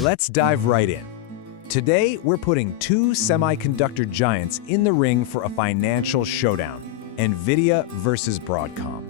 Let's dive right in. Today, we're putting two semiconductor giants in the ring for a financial showdown, NVIDIA versus Broadcom.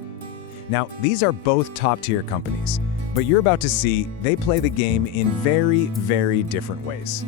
Now, these are both top-tier companies, but you're about to see they play the game in very, very different ways.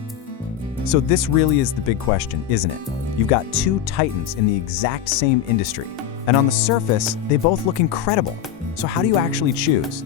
So this really is the big question, isn't it? You've got two titans in the exact same industry, and on the surface, they both look incredible. So how do you actually choose?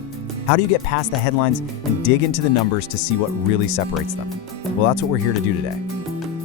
How do you get past the headlines and dig into the numbers to see what really separates them? Well, that's what we're here to do today.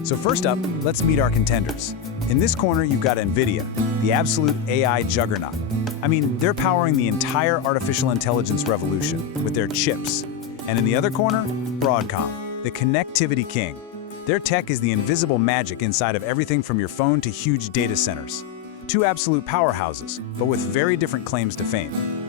So first up, let's meet our contenders. In this corner, you've got NVIDIA, the absolute AI juggernaut. I mean, they're powering the entire artificial intelligence revolution with their chips. And in the other corner, Broadcom, the connectivity king. Their tech is the invisible magic inside of everything from your phone to huge data centers. Two absolute powerhouses, but with very different claims to fame.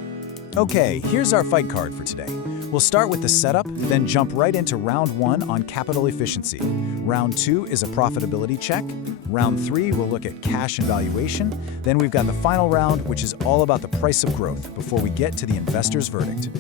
Okay, here's our fight card for today. We'll start with the setup, then jump right into round one on capital efficiency. Round two is a profitability check. Round three, we'll look at cash and valuation. Then we've got the final round, which is all about the price of growth before we get to the investor's verdict.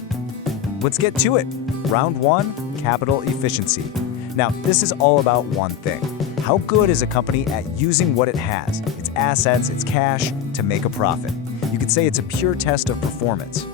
Let's get to it. Round one, capital efficiency. Now, this is all about one thing. How good is a company at using what it has, its assets, its cash, to make a profit? You could say it's a pure test of performance.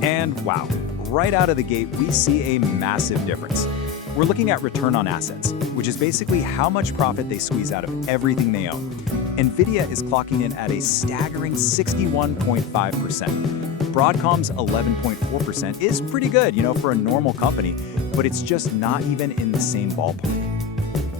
And wow, right out of the gate, we see a massive difference. We're looking at return on assets, which is basically how much profit they squeeze out of everything they own. NVIDIA is clocking in at a staggering 61.5%. Broadcom's 11.4% is pretty good, for a normal company, but it's just not even in the same ballpark.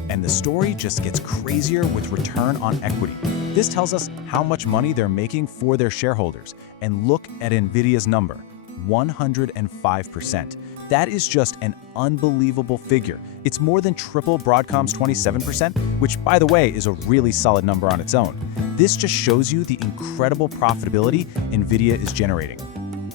And the story just gets crazier with return on equity. This tells us how much money they're making for their shareholders. And look at NVIDIA's number, 105%. That is just an unbelievable figure. It's more than triple Broadcom's 27%, which, by the way, is a really solid number on its own. This just shows you the incredible profitability NVIDIA is generating.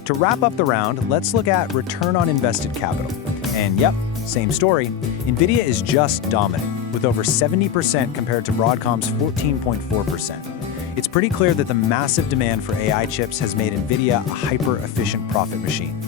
To wrap up the round, let's look at return on invested capital. And yep, same story. NVIDIA is just dominant, with over 70% compared to Broadcom's 14.4%. It's pretty clear that the massive demand for AI chips has made NVIDIA a hyper-efficient profit machine.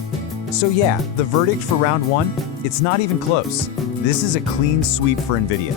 So yeah, the verdict for round one, it's not even close. This is a clean sweep for NVIDIA.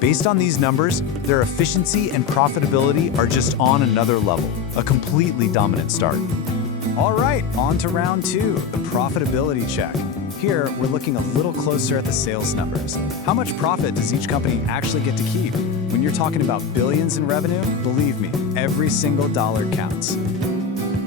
Based on these numbers, their efficiency and profitability are just on another level, a completely dominant start. All right, on to round two, the profitability check. Here, we're looking a little closer at the sales numbers. How much profit does each company actually get to keep? When you're talking about billions in revenue, believe me, every single dollar counts.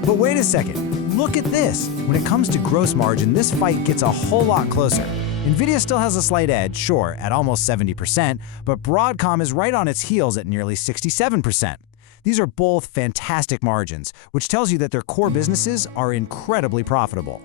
But wait a second, look at this. When it comes to gross margin, this fight gets a whole lot closer. NVIDIA still has a slight edge, sure, at almost 70%, but Broadcom is right on its heels at nearly 67%. These are both fantastic margins, which tells you that their core businesses are incredibly profitable.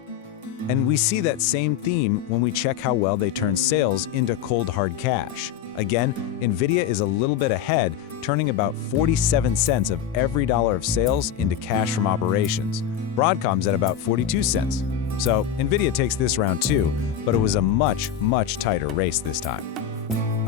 And we see that same theme when we check how well they turn sales into cold hard cash. Again, NVIDIA is a little bit ahead, turning about 47 cents of every dollar of sales into cash from operations. Broadcom's at about 42 cents. So NVIDIA takes this round too, but it was a much, much tighter race this time.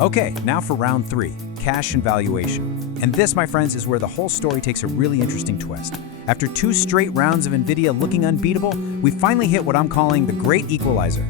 Okay, now for round three, cash and valuation. And this, my friends, is where the whole story takes a really interesting twist. After two straight rounds of NVIDIA looking unbeatable, we finally hit what I'm calling the great equalizer.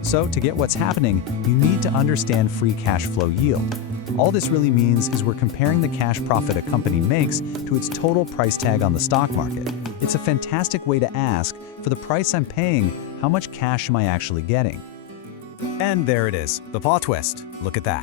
So to get what's happening, you need to understand free cash flow yield. All this really means is we're comparing the cash profit a company makes to its total price tag on the stock market. It's a fantastic way to ask, for the price I'm paying, how much cash am I actually getting? And there it is, the plot twist. Look at that.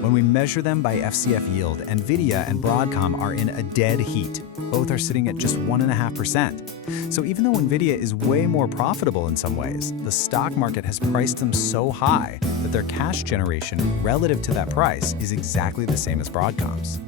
When we measure them by FCF Yield, NVIDIA and Broadcom are in a dead heat. Both are sitting at just 1.5%. So even though NVIDIA is way more profitable in some ways, the stock market has priced them so high that their cash generation relative to that price is exactly the same as Broadcom's.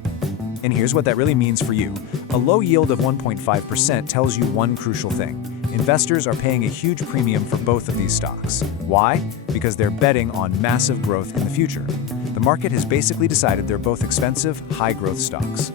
And here's what that really means for you. A low yield of 1.5% tells you one crucial thing. Investors are paying a huge premium for both of these stocks. Why? Because they're betting on massive growth in the future. The market has basically decided they're both expensive, high-growth stocks.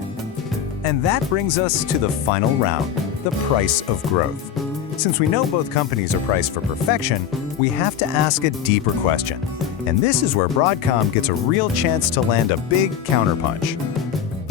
And that brings us to the final round, the price of growth. Since we know both companies are priced for perfection, we have to ask a deeper question. And this is where Broadcom gets a real chance to land a big counterpunch.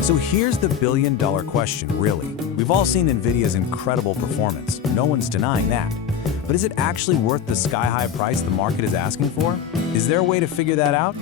So here's the billion-dollar question, really. We've all seen NVIDIA's incredible performance. No one's denying that. But is it actually worth the sky-high price the market is asking for? Is there a way to figure that out?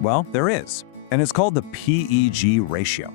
Well, there is, and it's called the PEG ratio.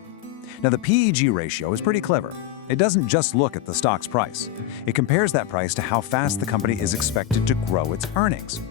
Now, the PEG ratio is pretty clever. It doesn't just look at the stock's price. It compares that price to how fast the company is expected to grow its earnings.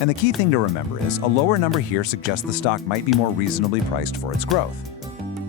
And the key thing to remember is a lower number here suggests the stock might be more reasonably priced for its growth.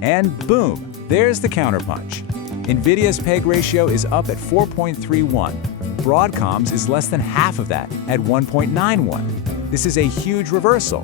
And boom, there's the counterpunch. NVIDIA's PEG ratio is up at 4.31. Broadcom's is less than half of that at 1.91. This is a huge reversal.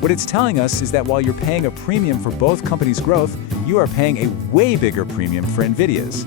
What it's telling us is that while you're paying a premium for both companies' growth, you are paying a way bigger premium for NVIDIA's.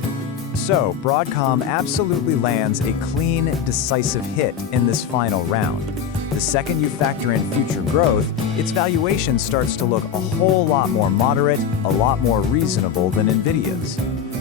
So, Broadcom absolutely lands a clean, decisive hit in this final round. The second you factor in future growth, its valuation starts to look a whole lot more moderate, a lot more reasonable than NVIDIA's.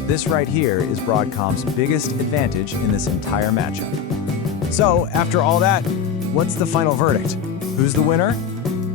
This right here is Broadcom's biggest advantage in this entire matchup. So, after all that, what's the final verdict? Who's the winner?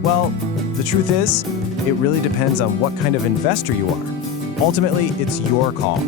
Well, the truth is, it really depends on what kind of investor you are. Ultimately, it's your call.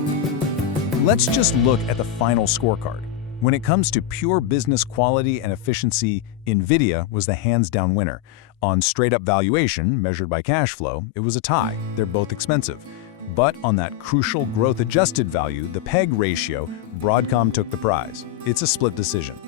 Let's just look at the final scorecard. When it comes to pure business quality and efficiency, NVIDIA was the hands-down winner. On straight-up valuation, measured by cash flow, it was a tie. They're both expensive. But on that crucial growth-adjusted value, the PEG ratio, Broadcom took the prize. It's a split decision.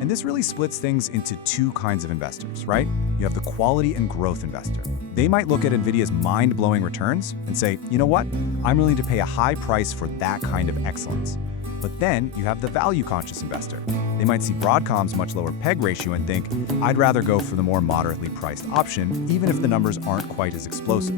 And this really splits things into two kinds of investors, right? You have the quality and growth investor. They might look at NVIDIA's mind-blowing returns and say, you know what? I'm willing to pay a high price for that kind of excellence. But then you have the value-conscious investor. They might see Broadcom's much lower PEG ratio and think, I'd rather go for the more moderately priced option, even if the numbers aren't quite as explosive.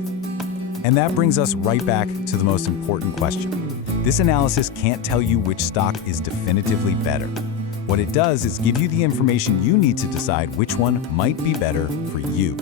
And that brings us right back to the most important question. This analysis can't tell you which stock is definitively better. What it does is give you the information you need to decide which one might be better for you.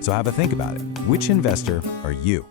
So have a think about it. Which investor are you?